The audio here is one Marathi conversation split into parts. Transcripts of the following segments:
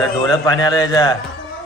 अरे डोळ्यात पाणी आलं याच्या.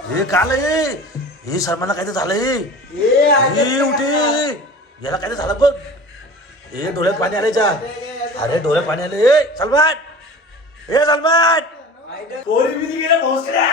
हे काल हे सलमानला काहीतरी झालंय. हे उठे याला काहीतरी झालं बघ. हे डोळ्यात पाणी आलं याच्या. अरे डोळ्यात पाणी आलं. ए सलमान, हे सलमान पोरी बिरी गेल्या भोसड्या.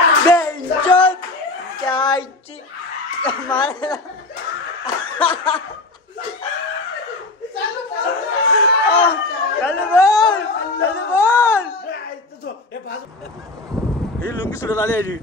ही लुंगी सुटत आली याची.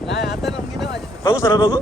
नाही आता लुंगी ना माझी. बघू सर बघू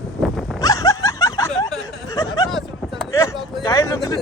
काय लुंगी.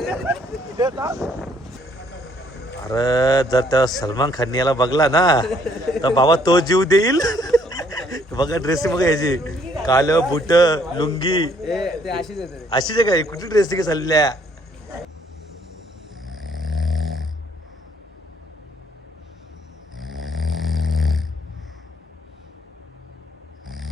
अरे जर त्या सलमान खान याला बघला ना तर बाबा तो जीव देईल. बघा ड्रेसिंग बघा याची. काल बुट लुंगी ते अशीच येते. अशीच आहे काय. कुठली ड्रेसिंग चालल्या.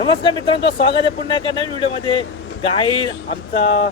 नमस्कार मित्रांनो, स्वागत आहे पुन्हा एका नवीन व्हिडिओमध्ये. गाई आमचा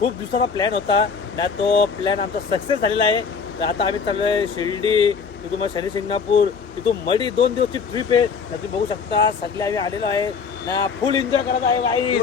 खूप दिवसाचा प्लॅन होता ना, तो प्लॅन आमचा सक्सेस झालेला आहे. तर आता आम्ही चाललोय शिर्डी, तिथून मग शनी शिंगणापूर, तिथून मडी. 2 दिवसची ट्रिप आहे. तर तुम्ही बघू शकता सगळे आम्ही आलेलो आहे ना. फुल एन्जॉय करत आहे गाई.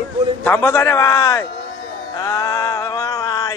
थांबत रे भाई.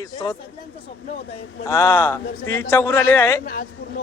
सगळ्यांचं स्वप्न होतं एक हा ती इच्छा पूर्ण आलेली आहे.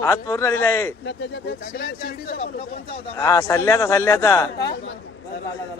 आज पूर्ण आलेली आहे. हा सल्ल्याचा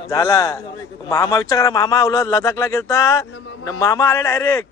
झाला. मामा विचार करा. मामा उलट लडाखला गेलता न मामा आले डायरेक्ट.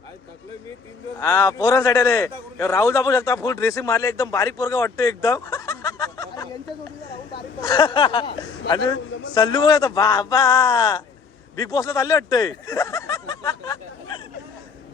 हा पोरांसाठी आले. राहुल दाबू शकता. फुल ड्रेसिंग मारले. एकदम बारीक पोरगा वाटतो एकदम. आणि सल्लू बघा बाबा बिग बॉसला चालले वाटतंय.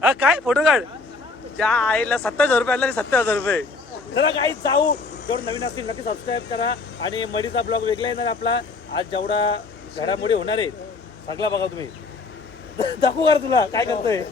हा काय फोटो काढ. त्या आईला 27,000 रुपये आले. 27,000 रुपये. चला काही जाऊ. जेवढं नवीन असतील नक्की सबस्क्राईब करा. आणि मडीचा ब्लॉग वेगळा येणार आपला. आज जेवढा घडामोडी होणार आहे सगळा बघा तुम्ही. दाखवू का तुला काय करतोय.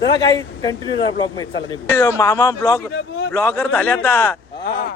चला काही कंटिन्यू ब्लॉग मध्ये. चला मामा ब्लॉगर झाले आता.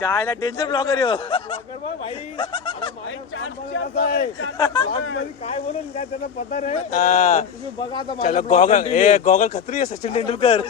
जायला डेंजर ब्लॉगर आहे. चला गॉगल. ए गॉगल खत्री आहे. सचिन तेंडुलकर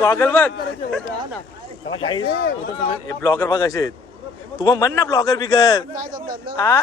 गॉगल बघ. चला काही ब्लॉगर बघ असे. तुम्हाला म्हण ना ब्लॉगर बिगर. हा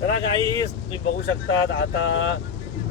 चला काही तुम्ही बघू शकता. आता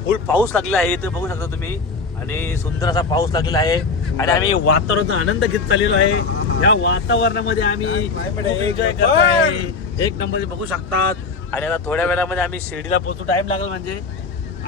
फुल पाऊस लागलेला आहे. ते बघू शकता तुम्ही. आणि सुंदर असा पाऊस लागलेला आहे. आणि आम्ही वातावरणाचा आनंद घेत चाललेलो आहे. या वातावरणामध्ये आम्ही एन्जॉय करत आहे. एक नंबर बघू शकतात. आणि आता थोड्या वेळामध्ये आम्ही शिर्डीला पोहोचू. टाइम लागेल म्हणजे.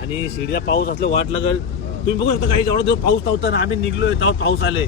आणि शिर्डीला पाऊस असलं वाट लागेल. तुम्ही बघू शकता काही जेवढा दिवस पाऊस नव्हता ना आम्ही निघलोय तेव्हा पाऊस आले.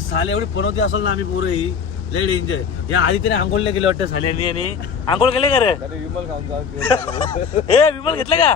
साले एवढी पनवती असेल ना आम्ही पोरं ही लय एन्जॉय. या आधी त्याने आंघोळला गेले वाटतं साल्यांनी. आणि आंघोळ केले का रे. हे विमल घेतलं का.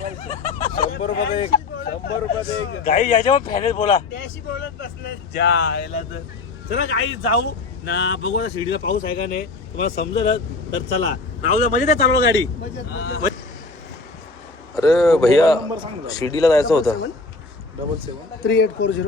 100 रुपये 100 रुपये काही याच्यावर फॅनेल बोला तर. चला काही जाऊ ना. बघू आता शिर्डीला पाऊस आहे का नाही तुम्हाला समजलं तर चला. राहू द्या म्हणजे चालवा गाडी. अरे भैया शिर्डीला जायचं होतं. 3840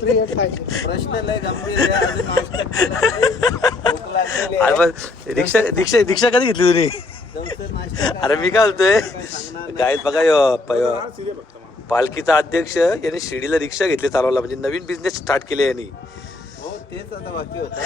3850. प्रश्न लय गंभीर आहे. रिक्षा कधी घेतली तुम्ही. अरे मी काय बोलतोय गाईत बघा. पालखीचा अध्यक्ष यांनी शिर्डीला रिक्षा घेतली चालवला. म्हणजे नवीन बिझनेस स्टार्ट केले यांनी. हो तेच आता बाकी होतं.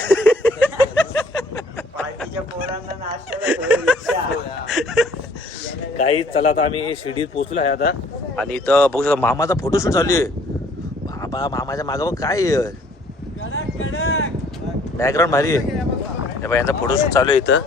काही चला आता आम्ही शिर्डीत पोहोचलो आहे आता. आणि इथं बघू शकता मामाचा फोटोशूट चालू आहे. बाबा मामाच्या मागं काय बॅकग्राऊंड भारी आहे. यांचा फोटोशूट चालू आहे इथं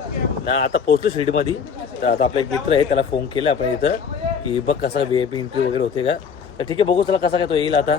ना. आता पोहोचलो शिर्डीमध्ये. तर आता आपला एक मित्र आहे त्याला फोन केला आपण इथं की बघ कसा VIP एंट्री वगैरे होते का. तर ठीक आहे बघू चला कसा काय तो येईल आता.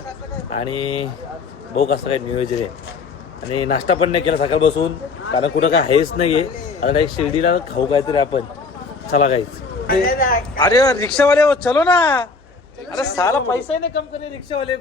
आणि बघू कसं काय नियोजन आहे. आणि नाश्ता पण नाही केला सकाळ बसून कारण कुठं काय आहेच नाही आहे. आता एक शिर्डीला खाऊ काहीतरी आपण. चला काहीच. अरे रिक्षावाले हो चलो ना. अरे साला पैसा नाही कम करे रिक्षावाले.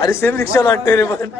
अरे सेम रिक्षाला वाटतोय रे. पण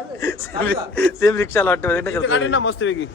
सेम रिक्षाला वाटतोय मस्त वेगळी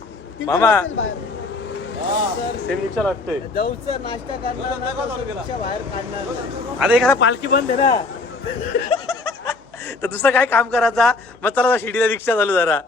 मामा. सेम रिक्षा लागतोय. जाऊचा नाश्ता करणार ना, जाऊचं रिक्षा बाहेर काढणार नाही. आता एखादा पालखी बंद आहे ना तर दुसरं काय काम करायचा. मग चला शिर्डीला रिक्षा चालू जरा.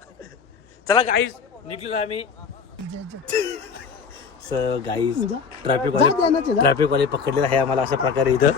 चला गाईज निघलेलो आम्ही. गाईज ट्रॅफिक वाले पकडलेला आहे आम्हाला अशा प्रकारे इथं.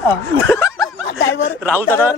राहुल दादा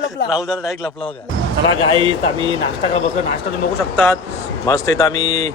डायरेक्ट लपला बघा. चला गाईज आम्ही नाश्ता का बसलो. नाश्ता तुम्ही बघू शकतात. मस्त इथं आम्ही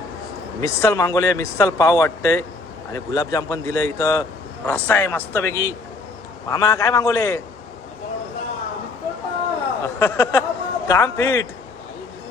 मिसल मागवले. मिसल पाव वाटते आणि गुलाबजाम पण दिले. इथं रस्सा आहे मस्तपैकी. मामा काय मागवले. काम फिट.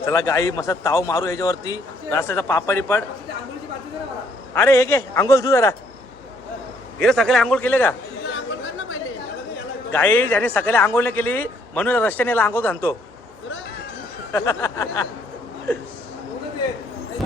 चला गाई मस्त ताव मारू याच्यावरती. रस्त्याचा पापडी पड. अरे हे घे आंघोळ तू जरा. गेले सकाळी आंघोळ केले का गाई. ज्याने सकाळी आंघोळ नाही केली म्हणून रस्त्याने याला आंघोळ घालतो.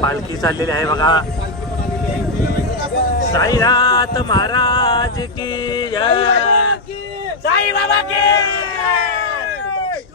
पालखी चाललेली आहे बघा. साईनाथ महाराज की जय. साई बाबा की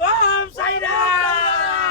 ओम साईराम.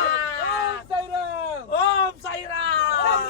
ओम साईराम.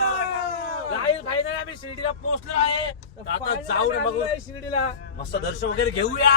गाईज फायनली आम्ही शिर्डीला पोहोचलो आहे. आता जाऊ ना बघू शिर्डीला. मस्त दर्शन वगैरे घेऊया.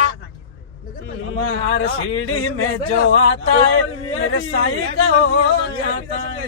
हर शिर्डी में जो आता है मेरे साई का हो जाता है.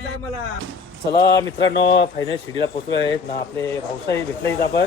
चला मित्रांनो फायनल शिर्डीला पोहोचलो आहेत ना. आपले भाऊसाहेब भेटले इथं आपण.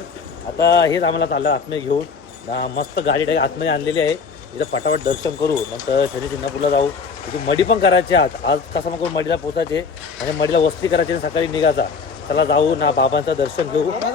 आता हेच आम्हाला चाललं आतमध्ये घेऊन ना. मस्त गाडी डायरेक्ट आतमध्ये आणलेली आहे. इथं फटाफट दर्शन करू. नंतर शनी शिंगणापूरला जाऊ. इथे मडी पण करायचे. आज कसा नको मडीला पोचायचे आणि मडीला वस्ती करायची आणि सकाळी निघायचा. चला जाऊ ना बाबांचं दर्शन घेऊ. चला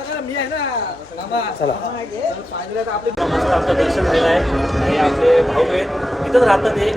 मस्त आमचं दर्शन झालेलं आहे. आणि आपले भाऊ आहेत इथंच राहतात. ते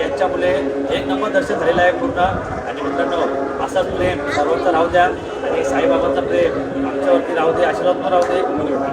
यांच्यामुळे एक नंबर दर्शन झालेलं आहे पूर्ण. आणि मित्रांनो असाच प्रेम सर्वांचा राहू द्या. आणि साईबाबांचा प्रेम आमच्यावरती राहू दे. आशीर्वाद पण राहू दे.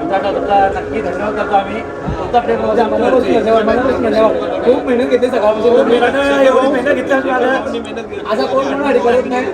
मित्रांनो तुमचा नक्की धन्यवाद करतो आम्ही. तुमचा प्रेम राहू द्या आमच्यावरती. खूप मेहनत घेते सकाळपासून. एवढी मेहनत घेतली असा कोण म्हणून करत नाही.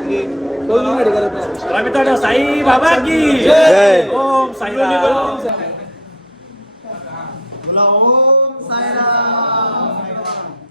कोण म्हणून करत नाही. मित्रांनो साई बाबा की जय. ओम साईराम.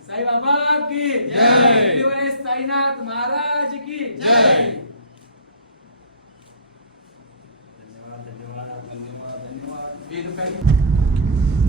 साई बाबा की जय. साईनाथ महाराज की जय.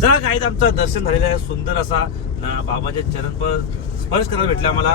चला काही आमचं दर्शन झालेलं आहे सुंदर असा ना. बाबाचे चरण पण स्पर्श करायला भेटले आम्हाला.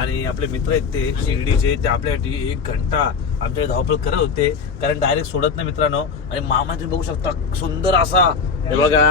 आणि आपले मित्र आहेत ते शिर्डीचे. ते आपल्यासाठी 1 घंटा आमच्या धावपळ करत होते कारण डायरेक्ट सोडत नाही मित्रांनो. आणि मामा तुम्ही बघू शकता सुंदर असा. हे बघा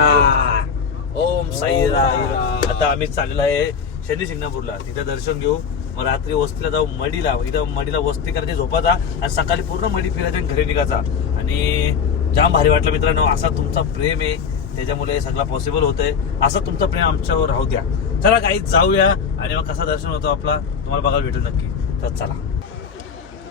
ओम साईराम. आता आम्ही चाललेलो आहे शनी शिंगणापूरला. तिथे दर्शन घेऊ. मग रात्री वस्तीला जाऊ मडीला. इथं मडीला वस्ती करायची झोपायचा आणि सकाळी पूर्ण मडी फिरायचा आणि घरी निघायचा. आणि जाम भारी वाटलं मित्रांनो. असा तुमचा प्रेम आहे त्याच्यामुळे सगळं पॉसिबल होतंय. असं तुमचं प्रेम आमच्यावर राहू द्या. चला काही जाऊया आणि मग कसा दर्शन होतो आपला तुम्हाला बघायला भेटेल नक्की. तर चला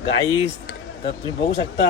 गाईस. तर तुम्ही बघू शकता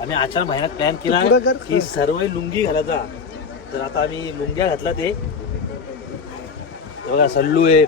आम्ही अचानक महिन्यात प्लॅन केला की सर्व लुंगी घालायचा. तर आता आम्ही लुंग्या घातला. ते बघा सल्लू आहे.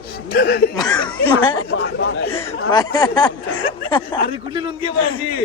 अरे कुठली लुंगी माझी.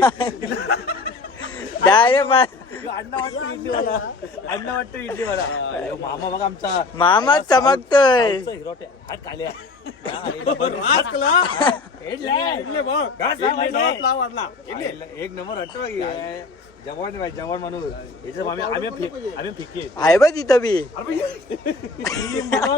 अण्णा वाटतो इडलीवाला. अण्णा वाटतो इडलीवाला. मामा बघा आमचा मामा चमकतोय. हिरोटे हात काल्या. एक नंबर वाटतो जवान भाई. जवान म्हणून आम्ही फिके आहे बघ तिथं बी.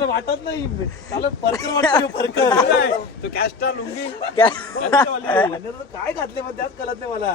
वाटत नाही. त्याला परकर वाटतो. परकर तो कॅस्टर लुंगी काय घातले मग त्याच कळत नाही मला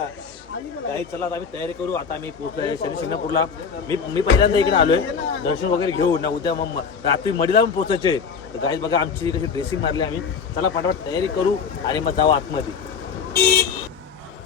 काही. चला आम्ही तयारी करू. आता आम्ही पोहोचलोय शनी शिंगणापूरला. मी पहिल्यांदा इकडे आलोय. दर्शन वगैरे घेऊ ना. उद्या मग रात्री मडीला पण पोहोचायचे. तर काही बघा आमची कशी ड्रेसिंग मारली आम्ही. चला फटाफट तयारी करू आणि मग जाऊ आतमध्ये.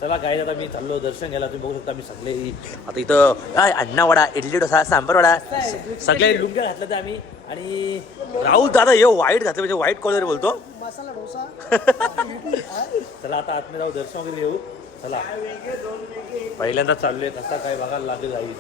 चला काय आता मी चाललो दर्शन घ्यायला. तुम्ही बघू शकता आम्ही सगळे आता इथं अण्णा वडा, इडली डोसा, सांबर वडा सगळे लुंग्या घातल्या ते आम्ही. आणि राहुल दादा हे व्हाईट घातलं म्हणजे व्हाईट कलर बोलतो. मसाला डोसा. चला आता आतमध्ये जाऊ दर्शन वगैरे घेऊ. चला पहिल्यांदा चाललोय. कसा काय बघायला लागेल जाईल.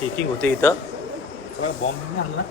चेकिंग होते इथं. चला बॉम्ब आणला.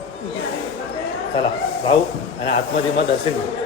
चला जाऊ आणि आतमध्ये मग दर्शन घेऊ.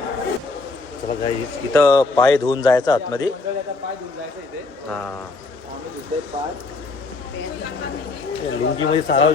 चला काही इथं पाय धुवून जायचं आतमध्ये. लुंगीमध्ये चालावं.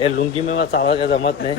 या लुंगीमध्ये मला चालावं काय जमत नाही.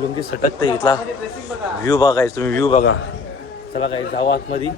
लुंगी सटकते. इथला व्ह्यू बघायचं तुम्ही. व्ह्यू बघा. चला काही जाऊ आतमध्ये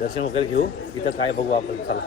दर्शन वगैरे घेऊ. इथं काय बघू आपण. चला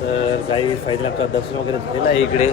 तर काही फायनल आपलं दर्शन वगैरे झालेलं आहे इकडे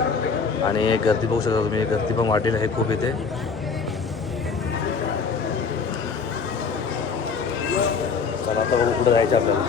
आणि गर्दी बघू शकता तुम्ही, गर्दी पण वाढलेली आहे खूप इथे. चला आता बघू कुठं जायचं आपल्याला.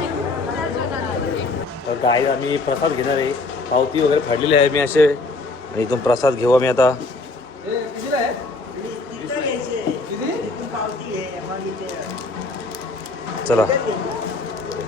तर गाई आम्ही प्रसाद घेणार आहे, पावती वगैरे फाडलेली आहे मी असे, आणि इथून प्रसाद घेऊ आम्ही आता. चला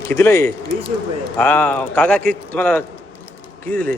कितीला ये? 20 रुपये. हा काका किती तुम्हाला किती दिले?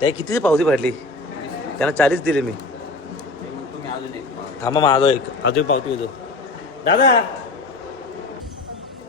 त्या कितीची पावती फाडली? त्यांना 40 दिले मी. थांबा माझं अजून पावती होतो दादा.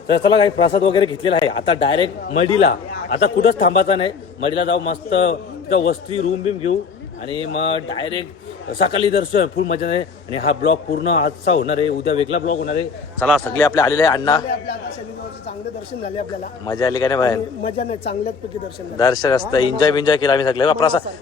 तर चला काही प्रसाद वगैरे घेतलेला आहे, आता डायरेक्ट मडीला. आता कुठंच थांबायचं नाही, मडीला जाऊ मस्त तिथं वस्ती रूम बिम घेऊ आणि मग डायरेक्ट सकाळी दर्शन फुल मजा नाही. आणि हा ब्लॉग पूर्ण आजचा होणार आहे, उद्या वेगळा ब्लॉग होणार आहे. चला सगळे आपले आलेले आहे. अण्णा आता शनिवारचे चांगले दर्शन झाले आपल्याला, मजा आली का नाही बाहेर? मजा नाही, चांगल्यापैकी दर्शन झालं. दर्शन असतं, एन्जॉय केला आम्ही सगळे.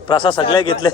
प्रसाद सगळे घेतले.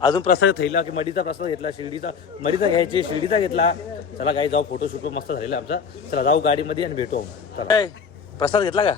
अजून प्रसाद थैला की मडीचा प्रसाद घेतला, शिर्डीचा मडीचा घ्यायचे, शिर्डीचा घेतला. चला काही जाऊ, फोटोशूट मस्त झालेला आमचा. चला जाऊ गाडीमध्ये आणि भेटू. चला प्रसाद घेतला का?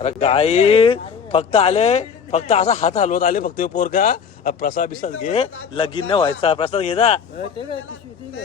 अरे गाई फक्त आले, फक्त असा हात हलवत आले फक्त पोरका. प्रसाद बिसाद घे, लगीन नाही व्हायचा. प्रसाद घे ना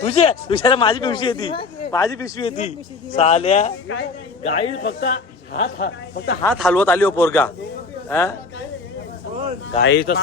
तुझ्या माझी पिशवी येते, माझी पिशवी येते साल्या. गाई फक्त हात हलवत आली हो पोरगा. गाई तो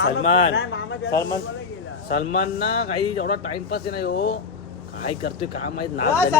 सलमान ना काही एवढा टाइमपास आहे नाही हो, काय करतोय काय माहित. नाच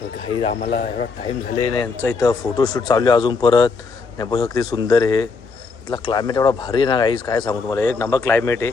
तर काही आम्हाला एवढा टाइम झाले नाही. यांचं इथं फोटोशूट चालू आहे अजून परत. नाही बघू किती सुंदर आहे इथला क्लायमेट, एवढा भारी आहे ना गाईज, काय सांगू तुम्हाला. एक नंबर क्लायमेट आहे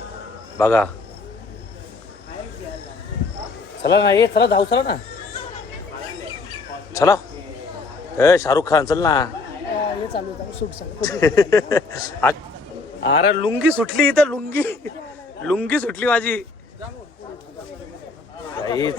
बघा. चला ना, ये चला जाऊ, चला ना, चला. ए शाहरुख खान चल ना. हे चालू होतं शूट चालू. अरे लुंगी सुटली इथं, लुंगी सुटली माझी.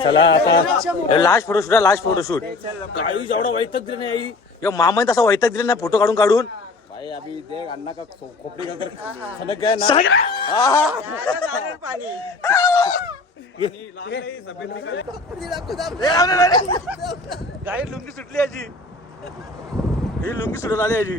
चला आता लास्ट फोटोशूट. काही एवढा वैतक दिला नाही या मामाने, तसा वैतक दिला नाही फोटो काढून. भाई अभी देख अन्ना का खोपड़ी का सनक गया ना. गाई लुंगी सुटली याची, ही लुंगी सुटत आली याची.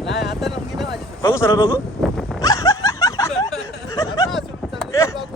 नाही आता लुंगी ना माझी. बघू सर बघू.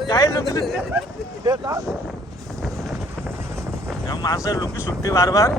काय लुंगी माणसं लुंगी सुटते बार बार.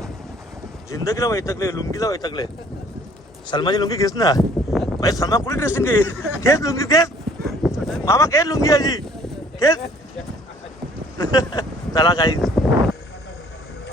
जिंदगीला वैतकले, लुंगीला वैतकले. सलमानची लुंगी घेस ना भाई. सलमान कुठे ड्रेसिंग घेस लुंगी घेस. मामा घेस लुंगी याची घेस. चला काही.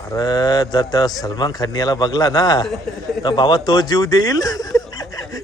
अरे जर त्या सलमान खान याला बघला ना तर बाबा तो जीव देईल.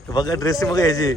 बघा ड्रेसिंग बघा याची,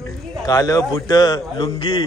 काल बुट लुंगी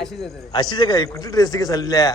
अशीच आहे काय. कुठली ड्रेसिंग सल्ल्या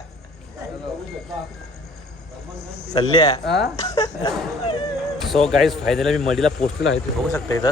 सो गाईज फायनली मी मडीला पोहोचलेलो आहे, ते बघू शकता इथं.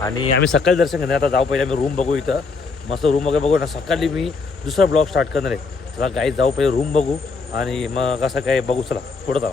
आणि आम्ही सकाळी दर्शन घेणार. आता जाऊ पहिले आम्ही रूम बघू, इथं मस्त रूम वगैरे बघू ना. सकाळी मी दुसरा ब्लॉग स्टार्ट करणार आहे. चला गाईज जाऊ पहिले रूम बघू आणि मग असं काय बघू. चला पुढं जाऊ.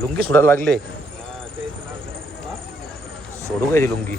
लुंगी सोडायला लागले, सोडू काय ती लुंगी,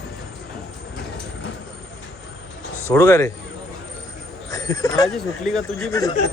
सोडू काय रे? माझी सुटली का तुझी बी सुटली.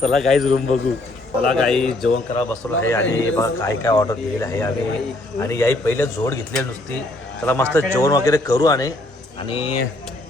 चला गाईज रूम बघू. चला काही जेवण करा बसलो आहे आणि बघा काय काय ऑर्डर दिलेलं आहे आम्ही. आणि याही पहिले झोड घेतलेली नुसती. चला मस्त जेवण वगैरे करू आणि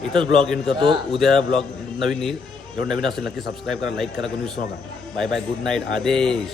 इथंच ब्लॉग एंड करतो. उद्या ब्लॉग नवीन येईल. जेवण नवीन असेल नक्की सबस्क्राईब करा, लाईक करा, कोणी विसरू नका. बाय बाय, गुड नाईट, आदेश.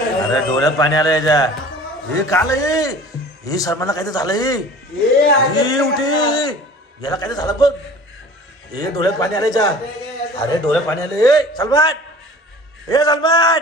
अरे डोळ्यात पाणी आलं याच्या. हे काल हे सलमानला काय तर झालं, हे उठे याला काय तर झालं बघ. हे डोळ्यात पाणी आलं याच्या. अरे डोळ्यात पाणी आलं. हे सलमान, हे सलमान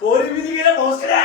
पोरी बिरी गेल्या भोसड्या.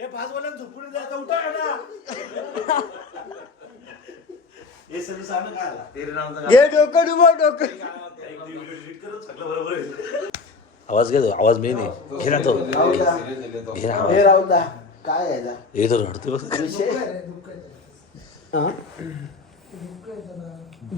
हे भाजवाल्यानं झोपून द्यायचं उठा ना. हे सगळं सांग काय आला तेरे नामचं ये डोकं डुबो डोकं. आवाज घे, आवाज मी नाही घे ना तो, घे ना आवाज. हे राहू द्या. काय आहे हे तो रडतो बघ.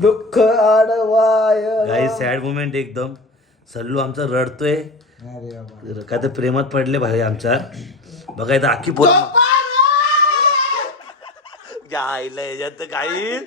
दुःख आडवाय. काही सॅड मुमेंट एकदम. सल्लू आमचा रडतोय, काय तर प्रेमात पडले भाई आमच्या. बघा इथं अख्खी पोर तुझ्या आईला याच्यात काही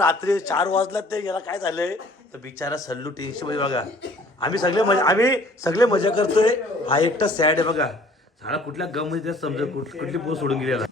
रात्री 4 वाजला ते याला काय झालंय तर बिचारा सल्लू टेन्शन मध्ये बघा. आम्ही सगळे मजा करतोय, हा एकटा सॅड आहे बघा. झाला कुठल्या गम मध्ये समजा कुठली पोस्ट सोडून गेलेला.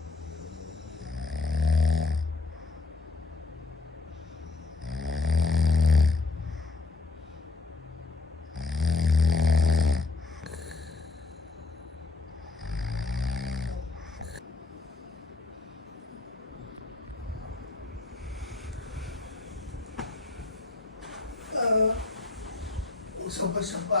झोपा झोपा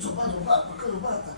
झोपा झोपा झोपा आता